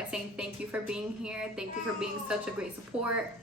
by saying thank you for being here. Thank you for being such a great support.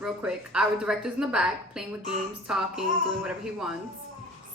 Real quick, our director's in the back playing with games, talking, doing whatever he wants.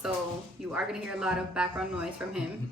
So you are gonna hear a lot of background noise from him.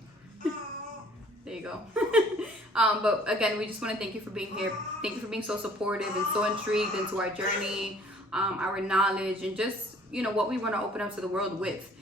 There you go. But again, we just want to thank you for being here. Thank you for being so supportive and so intrigued into our journey, our knowledge, and just, you know, what we want to open up to the world with.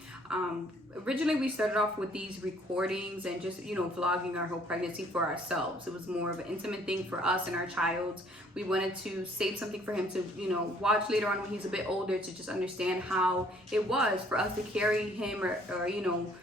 Originally, we started off with these recordings and just, you know, vlogging our whole pregnancy for ourselves. It was more of an intimate thing for us and our child. We wanted to save something for him to, you know, watch later on when he's a bit older, to just understand how it was for us to carry him or you know,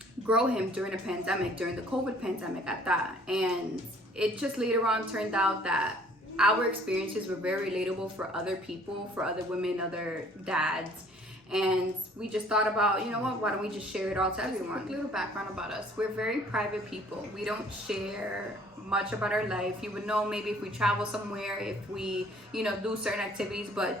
grow him during a pandemic, during the COVID pandemic at that. And it just later on turned out that our experiences were very relatable for other people, for other women, other dads. And we just thought about, you know what, why don't we just share it all to everyone? A quick little background about us. We're very private people. We don't share much about our life. You would know maybe if we travel somewhere, if we, you know, do certain activities, but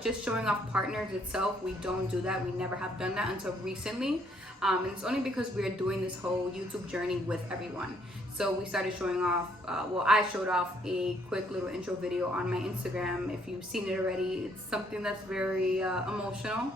just showing off partners itself, we don't do that. We never have done that until recently. And it's only because we're doing this whole YouTube journey with everyone. So we started showing off, well, I showed off a quick little intro video on my Instagram. If you've seen it already, it's something that's very emotional.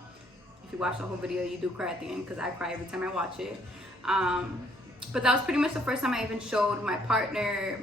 If you watch the whole video, you do cry at the end, because I cry every time I watch it. But that was pretty much the first time I even showed my partner,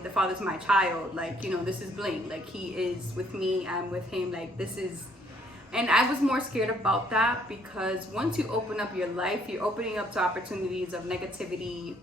the father to my child, like, you know, this is Bling, like, he is with me, I'm with him, like, this is. And I was more scared about that, because once you open up your life, you're opening up to opportunities of negativity,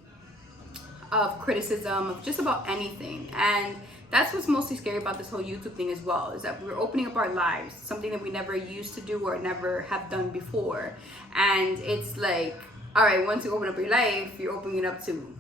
of criticism, of just about anything. And that's what's mostly scary about this whole YouTube thing as well, is that we're opening up our lives, something that we never used to do or never have done before. And it's like, all right, once you open up your life, you're opening it up to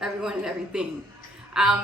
everyone and everything.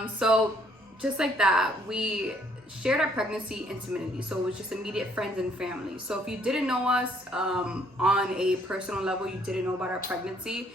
So just like that, we shared our pregnancy intimately. So it was just immediate friends and family. So if you didn't know us on a personal level, you didn't know about our pregnancy,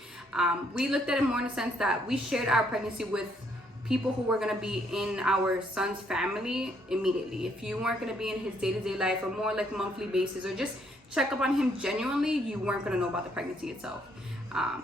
we looked at it more in the sense that we shared our pregnancy with people who were going to be in our son's family immediately. If you weren't going to be in his day-to-day life, or more like monthly basis, or just check up on him genuinely, you weren't going to know about the pregnancy itself.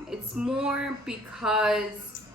It's more because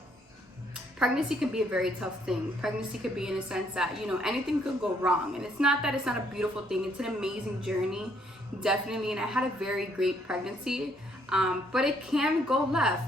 pregnancy can be a very tough thing. Pregnancy could be in a sense that, you know, anything could go wrong. And it's not that it's not a beautiful thing. It's an amazing journey, definitely. And I had a very great pregnancy, but it can go left.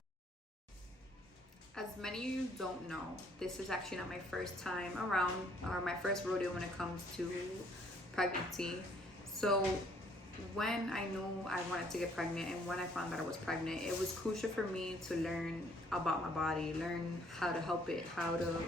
As many of you don't know, this is actually not my first time around, or my first rodeo when it comes to pregnancy. So when I knew I wanted to get pregnant, and when I found that I was pregnant, it was crucial for me to learn about my body, learn how to help it, how to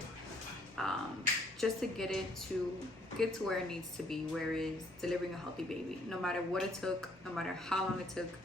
just to get to where it needs to be, where it's delivering a healthy baby, no matter what it took, no matter how long it took,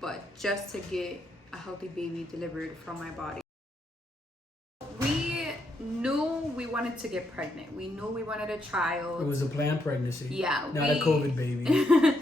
but just to get a healthy baby delivered from my body. We knew we wanted to get pregnant. We knew we wanted a child. It was a planned pregnancy. Yeah. Not a COVID baby.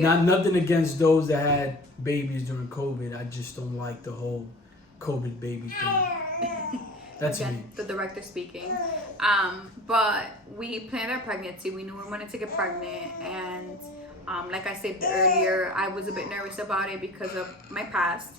Nothing against those that had babies during COVID. I just don't like the whole COVID baby thing. That's Again, me. The director speaking. But we planned our pregnancy. We knew we wanted to get pregnant, and like I said earlier, I was a bit nervous about it because of my past.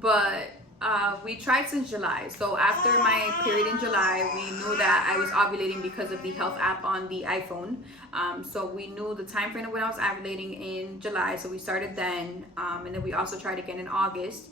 But we tried since July. So after my period in July, we knew that I was ovulating because of the health app on the iPhone. So we knew the time frame of when I was ovulating in July. So we started then, and then we also tried again in August.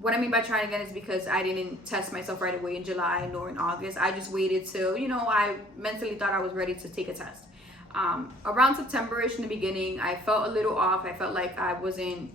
What I mean by trying again is because I didn't test myself right away in July nor in August. I just waited till, you know, I mentally thought I was ready to take a test. Around September-ish in the beginning, I felt a little off. I felt like I wasn't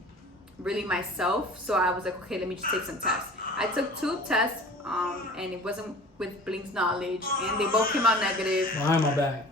really myself, so I was like, okay, let me just take some tests. I took 2 tests, and it wasn't with Bling's knowledge, and they both came out negative. Behind my back.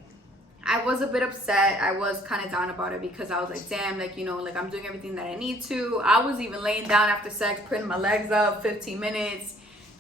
I was a bit upset. I was kind of down about it, because I was like, damn, like, you know, like, I'm doing everything that I need to. I was even laying down after sex, putting my legs up 15 minutes,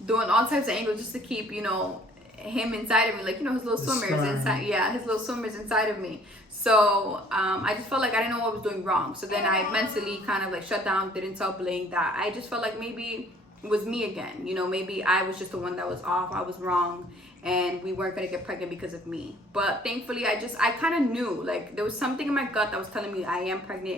doing all types of angles just to keep, you know, him inside of me, like, you know, his little swimmers inside. Yeah, his little swimmers inside of me. So I just felt like I didn't know what I was doing wrong. So then I mentally kind of like shut down, didn't tell Bling that. I just felt like maybe it was me again, you know, maybe I was just the one that was off, I was wrong, and we weren't gonna get pregnant because of me. But thankfully, I kind of knew, like, there was something in my gut that was telling me I am pregnant.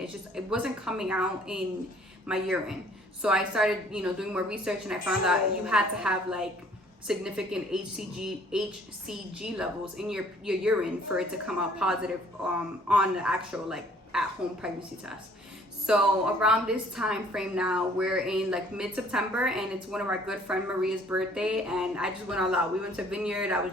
It's just, it wasn't coming out in my urine. So I started, doing more research, and I found out you had to have like significant HCG levels in your urine for it to come out positive on the actual like at-home pregnancy test. So around this time frame now, we're in like mid-September, and it's one of our good friend Maria's birthday, and I just went all out. We went to Vineyard. I was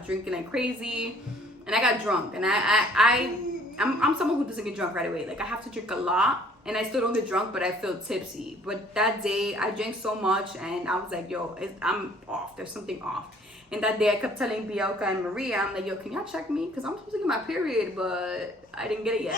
drinking like crazy, and I got drunk. And I'm someone who doesn't get drunk right away. Like I have to drink a lot, and I still don't get drunk, but I feel tipsy. But that day I drank so much, and I was like, yo, I'm off. There's something off. And that day I kept telling Bianca and Maria, I'm like, yo, can y'all check me? Because I'm supposed to get my period, but I didn't get it yet.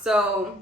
So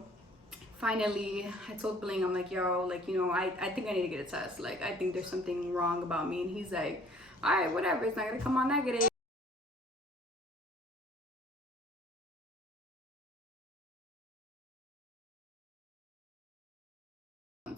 finally I told Bling, I'm like, yo, like, I think I need to get a test. Like, I think there's something wrong about me. And he's like, all right, whatever, it's not gonna come out negative.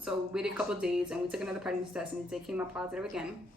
So we waited a couple of days, and we took another pregnancy test, and it came out positive again.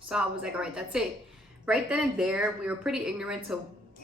So I was like, all right, that's it. Right then and there, we were pretty ignorant to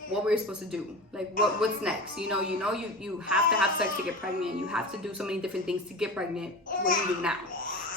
what we were supposed to do. Like, what's next? You have to have sex to get pregnant. You have to do so many different things to get pregnant. What do you do now?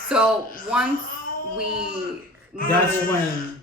So once we... That's when...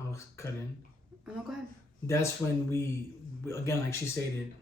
I was cutting. No, go ahead. That's when we, again, like she stated,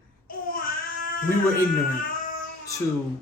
we were ignorant to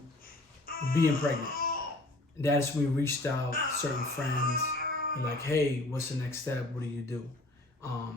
being pregnant. That's when we reached out to certain friends and like, hey, what's the next step? What do you do?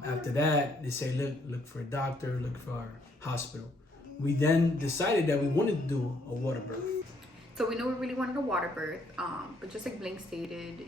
After that, they say, look for a doctor, look for a hospital. We then decided that we wanted to do a water birth. So we knew we really wanted a water birth, but just like Blink stated,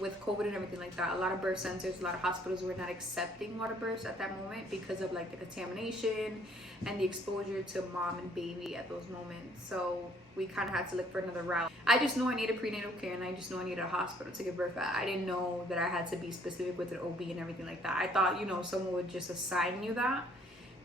with COVID and everything like that, a lot of birth centers, a lot of hospitals were not accepting water births at that moment because of like the contamination and the exposure to mom and baby at those moments. So we kind of had to look for another route. I just knew I needed prenatal care, and I just knew I needed a hospital to give birth at. I didn't know that I had to be specific with an OB and everything like that. I thought, someone would just assign you that,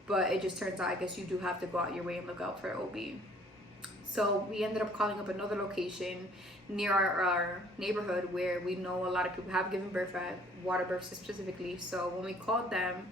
but it just turns out, I guess you do have to go out your way and look out for an OB. So we ended up calling up another location near our neighborhood where we know a lot of people have given birth at, water births specifically. So when we called them,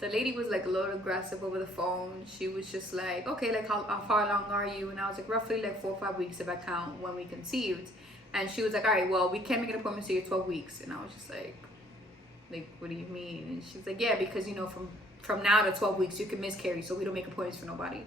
the lady was like a little aggressive over the phone. She was just like, okay, like how far along are you? And I was like, roughly like 4 or 5 weeks if I count when we conceived. And she was like, all right, well, we can't make an appointment till you're 12 weeks. And I was just like, what do you mean? And she's like, yeah, because from now to 12 weeks you can miscarry, so we don't make appointments for nobody.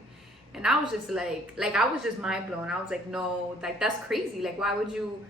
And I was just like I was just mind blown. I was like, no, like that's crazy. Like, why would you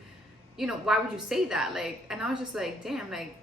say that? Like, and I was just like, damn, like,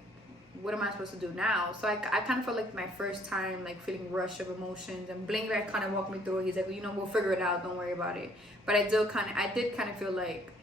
what am I supposed to do now? So I kind of felt like my first time like feeling rush of emotions, and Bling like kind of walked me through it. He's like, well, we'll figure it out. Don't worry about it. But I did kind of feel like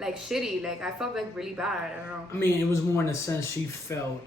shitty. Like I felt like really bad. I don't know. I mean, it was more in the sense she felt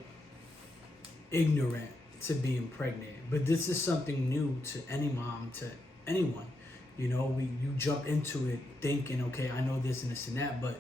ignorant to being pregnant, but this is something new to any mom, to anyone. You jump into it thinking, okay, I know this and this and that, but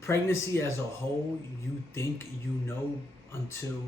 pregnancy as a whole, you think you know until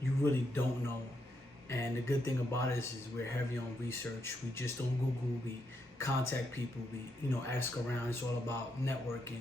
you really don't know. And the good thing about it is we're heavy on research. We just don't Google. We contact people. We ask around. It's all about networking.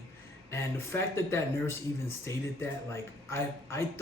And the fact that nurse even stated that, like, I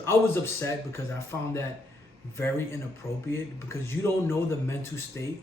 was upset because I found that very inappropriate, because you don't know the mental state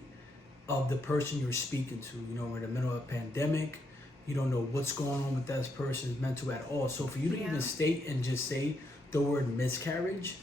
of the person you're speaking to. We're in the middle of a pandemic. You don't know what's going on with that person's mental at all. So for you to even state and just say the word miscarriage,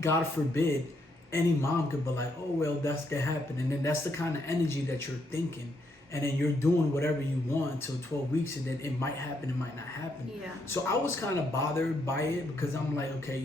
God forbid, any mom could be like, oh, well, that's gonna happen. And then that's the kind of energy that you're thinking. And then you're doing whatever you want until 12 weeks, and then it might happen, it might not happen. Yeah. So I was kind of bothered by it, because I'm like, okay,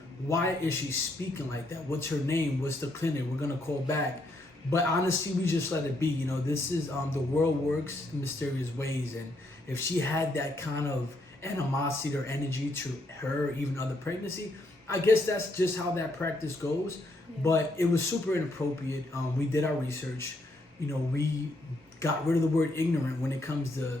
why is she speaking like that? What's her name? What's the clinic? We're going to call back. But honestly, we just let it be. This is, the world works in mysterious ways. And if she had that kind of animosity or energy to her, even other pregnancy, I guess that's just how that practice goes. Yeah. But it was super inappropriate. We did our research. We got rid of the word ignorant when it comes to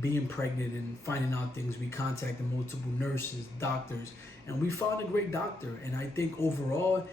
being pregnant and finding out things. We contacted multiple nurses, doctors, and we found a great doctor. And I think overall,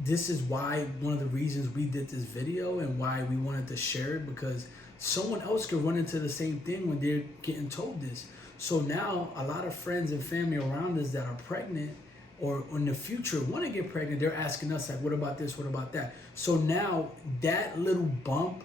this is why, one of the reasons we did this video and why we wanted to share it, because someone else could run into the same thing when they're getting told this. So now a lot of friends and family around us that are pregnant or in the future want to get pregnant, they're asking us like, what about this? What about that? So now that little bump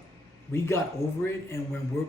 we got over it, and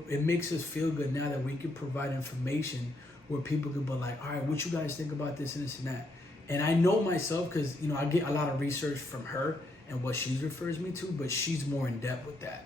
it makes us feel good now that we can provide information where people can be like, all right, what you guys think about this and this and that. And I know myself because, you know, I get a lot of research from her and what she refers me to, but she's more in depth with that.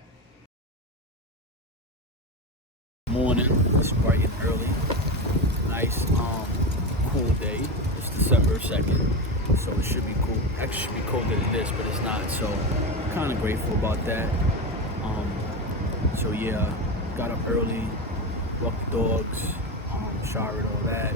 Morning, it's bright and early. Nice, cool day. It's December 2nd, so it should be cool. Actually, it should be colder than this, but it's not. So, kind of grateful about that. So yeah, got up early, walked the dogs, showered, all that.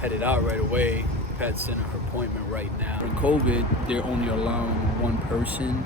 Headed out right away. Pet center appointment right now. For COVID, they're only allowing one person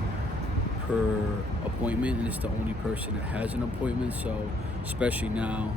per appointment, and it's the only person that has an appointment. So especially now,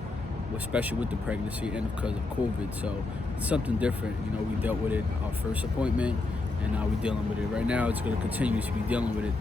especially with the pregnancy and because of COVID, so it's something different. You know, we dealt with it our first appointment, and now we're dealing with it right now. It's going to continue to be dealing with it.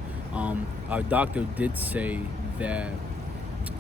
Our doctor did say that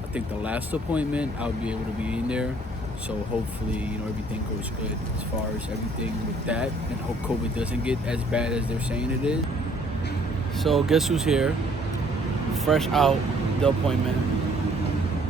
I think the last appointment I'll be able to be in there. So hopefully, you know, everything goes good as far as everything with that, and hope COVID doesn't get as bad as they're saying it is. So guess who's here? Fresh out the appointment.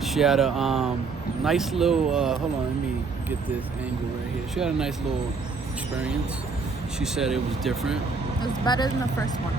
She had a nice little, hold on, let me get this angle right here. She had a nice little experience. She said it was different. It was better than the first one.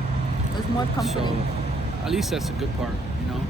It was more comforting. So at least that's a good part, you know?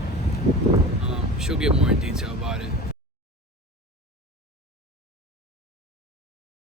She'll get more in detail about it.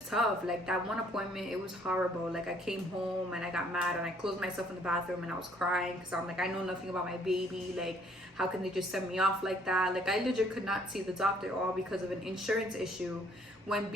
Tough. Like that one appointment, it was horrible. Like I came home and I got mad and I closed myself in the bathroom and I was crying because I'm like, I know nothing about my baby. Like, how can they just send me off like that? Like, I legit could not see the doctor, all because of an insurance issue. When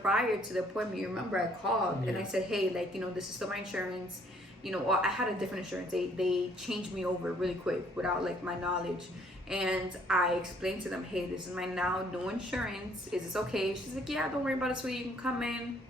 prior to the appointment, you remember I called and I said, hey, like, you know, this is still my insurance. You know, I had a different insurance. They changed me over really quick without like my knowledge. And I explained to them, hey, this is my now no insurance. Is this okay? She's like, yeah, don't worry about it, sweetie. You can come in.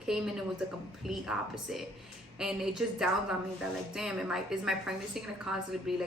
Came in, it was the complete opposite. And it just dawned on me that like, damn, is my pregnancy gonna constantly be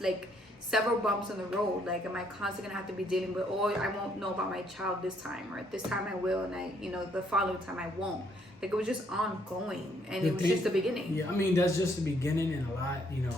like several bumps on the road? Like, am I constantly gonna have to be dealing with, oh, I won't know about my child this time, or this time I will, and the following time I won't. Like, it was just ongoing, and it was just the beginning. Yeah, I mean, that's just the beginning, and a lot, you know,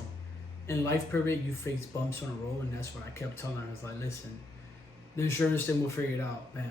in life period, you face bumps on the road, and that's what I kept telling her. I was like, listen, the insurance thing, we'll figure it out, bam.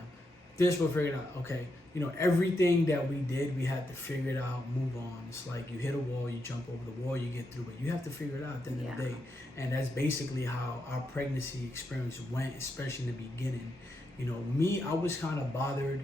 This, we'll figure it out, okay. You know, everything that we did, we had to figure it out, move on. It's like you hit a wall, you jump over the wall, you get through it. You have to figure it out at the end of the day. And that's basically how our pregnancy experience went, especially in the beginning. You know, me, I was kind of bothered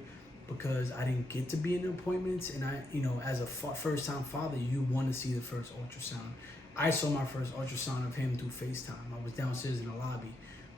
because I didn't get to be in the appointments. And I, you know, as a first-time father, you want to see the first ultrasound. I saw my first ultrasound of him through FaceTime. I was downstairs in the lobby.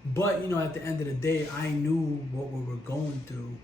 But, you know, at the end of the day, I knew what we were going through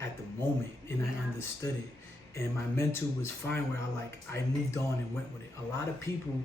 at the moment, and I understood it. And my mental was fine where I moved on and went with it. A lot of people,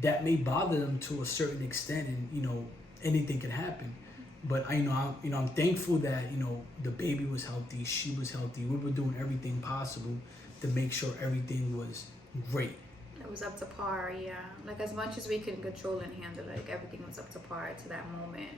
that may bother them to a certain extent, and, you know, anything can happen. But I'm thankful that, you know, the baby was healthy, she was healthy. We were doing everything possible to make sure everything was great. It was up to par, yeah. Like, as much as we can control and handle, like, everything was up to par to that moment.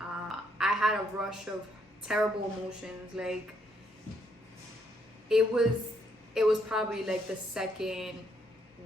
I had a rush of terrible emotions. Like, it was probably like the second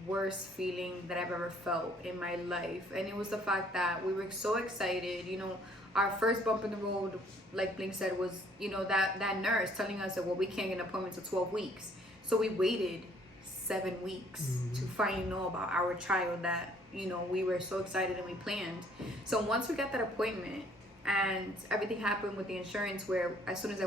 worst feeling that I've ever felt in my life. And it was the fact that we were so excited. You know, our first bump in the road, like Blink said, was, you know, that nurse telling us that, well, we can't get an appointment until 12 weeks. So we waited 7 weeks to finally know about our child that, you know, we were so excited and we planned. So once we got that appointment and everything happened with the insurance, where as soon as I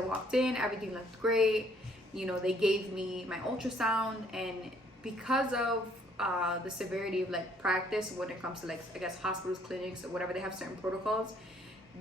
walked in, everything looked great. You know, they gave me my ultrasound, and because of the severity of like practice when it comes to, like, I guess hospitals, clinics, or whatever, they have certain protocols.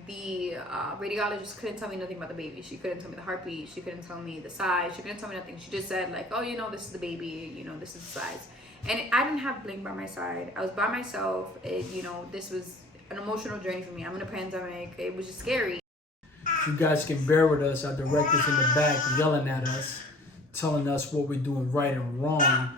The radiologist couldn't tell me nothing about the baby. She couldn't tell me the heartbeat. She couldn't tell me the size. She couldn't tell me nothing. She just said, like, oh, you know, this is the baby. You know, this is the size. And I didn't have Blink by my side. I was by myself. You know, this was an emotional journey for me. I'm in a pandemic. It was just scary. You guys can bear with us. Our director's in the back yelling at us, telling us what we're doing right and wrong.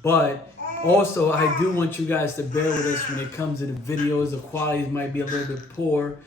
But also, I do want you guys to bear with us when it comes to the videos. The quality might be a little bit poor.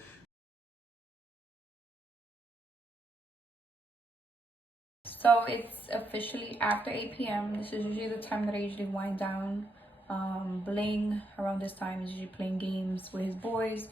So it's officially after 8 p.m. This is usually the time that I usually wind down. Bling around this time is usually playing games with his boys.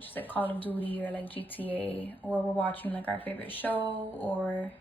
which is like Call of Duty or like GTA, or we're watching like our favorite show, or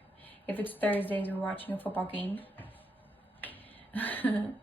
if it's Thursdays, we're watching a football game.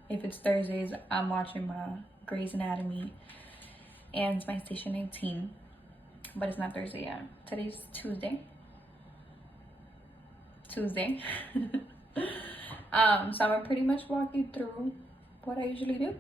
If it's Thursdays, I'm watching my Grey's Anatomy and my Station 19, but it's not Thursday yet. Today's Tuesday. So I'm gonna pretty much walk you through what I usually do.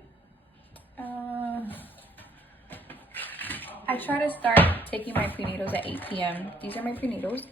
I try to start taking my prenatals at 8 p.m. These are my prenatals.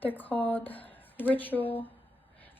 They're called Ritual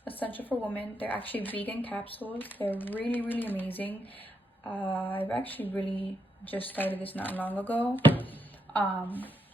Essential for Women. They're actually vegan capsules. They're really, really amazing. I've actually really just started this not long ago.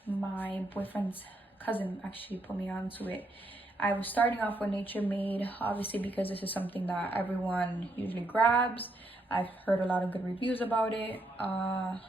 My boyfriend's cousin actually put me onto it. I was starting off with Nature Made, obviously, because this is something that everyone usually grabs. I've heard a lot of good reviews about it, but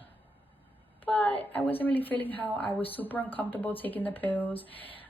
I wasn't really feeling how. I was super uncomfortable taking the pills.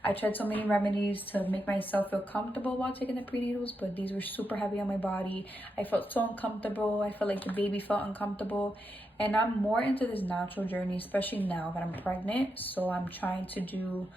I tried so many remedies to make myself feel comfortable while taking the prenatals, but these were super heavy on my body. I felt so uncomfortable. I felt like the baby felt uncomfortable, and I'm more into this natural journey, especially now that I'm pregnant. So I'm trying to do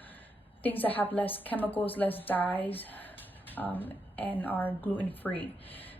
things that have less chemicals, less dyes, and are gluten-free.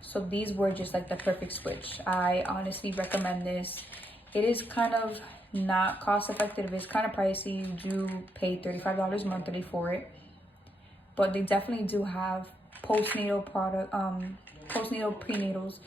So these were just like the perfect switch. I honestly recommend this. It is kind of not cost effective. It's kind of pricey. You do pay $35 monthly for it, but they definitely do have postnatal product, postnatal prenatals,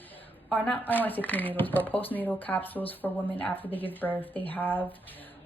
or not, I don't want to say prenatals, but postnatal capsules for women after they give birth. They have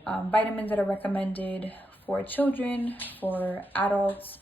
vitamins that are recommended for children, for adults.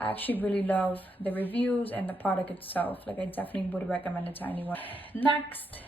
I actually really love the reviews and the product itself. Like, I definitely would recommend it to anyone. Next,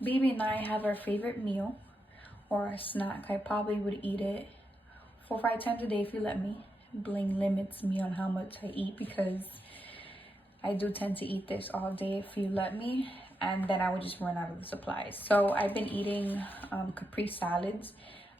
Baby and I have our favorite meal or a snack. I probably would eat it 4 or 5 times a day if you let me. Bling limits me on how much I eat because I do tend to eat this all day if you let me, and then I would just run out of the supplies. So I've been eating Capri salads.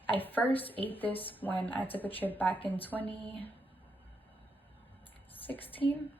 I first ate this when I took a trip back in 2016.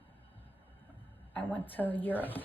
I went to Europe.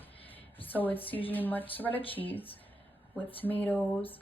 So it's usually mozzarella cheese with tomatoes,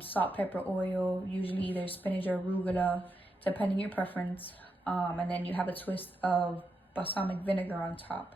salt, pepper, oil, usually either spinach or arugula, depending on your preference. And then you have a twist of balsamic vinegar on top.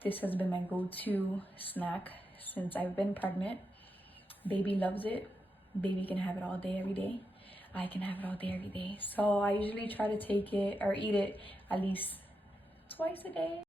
This has been my go-to snack since I've been pregnant. Baby loves it. Baby can have it all day, every day. I can have it all day, every day. So I usually try to take it or eat it at least twice a day.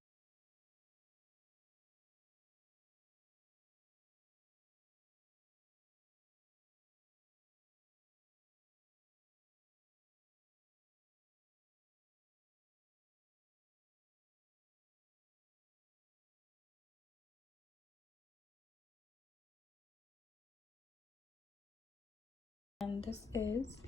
And this is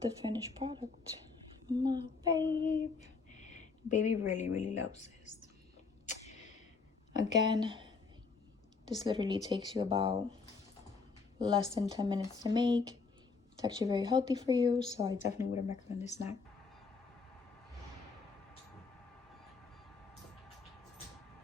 the finished product. My babe. Baby really, really loves this. Again, this literally takes you about less than 10 minutes to make. It's actually very healthy for you, so I definitely would recommend this snack.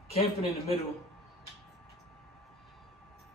Camping in the middle.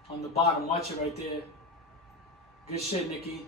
On the bottom, watch it right there. Good shit, Nikki.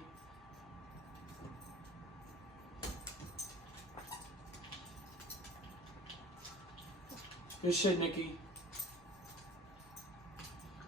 Good shit, Nikki.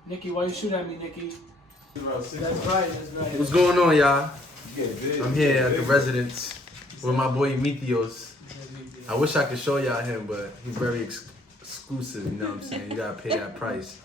Nikki, why you shoot at me, Nikki? That's right, that's right. What's going on, y'all? I'm here at the residence with my boy Meteos. I wish I could show y'all him, but he's very exclusive, you know what I'm saying? You gotta pay that price.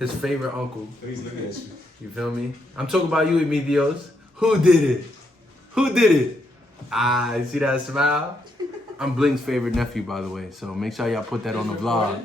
His favorite uncle. You feel me? I'm talking about you, Meteos. Who did it? Who did it? Ah, you see that smile? I'm Bling's favorite nephew, by the way, so make sure y'all put that on the vlog.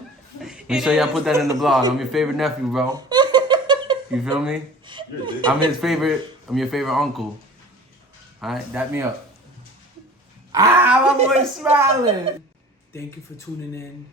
Make sure y'all put that in the vlog. I'm your favorite nephew, bro. You feel me? I'm your favorite uncle. Alright, dap me up. Ah, my boy's smiling. Thank you for tuning in.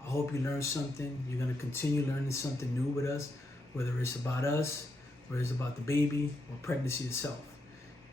I hope you learned something. You're gonna continue learning something new with us, whether it's about us, whether it's about the baby, or pregnancy itself.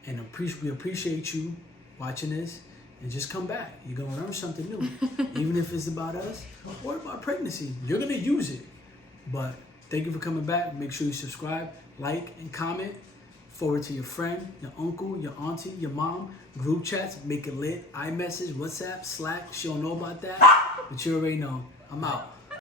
And we appreciate you watching this, and just come back. You're gonna learn something new, even if it's about us or about pregnancy. You're gonna use it. But thank you for coming back. Make sure you subscribe, like and comment. Forward to your friend, your uncle, your auntie, your mom. Group chats, make it lit. iMessage, WhatsApp, Slack. She don't know about that, but you already know. I'm out.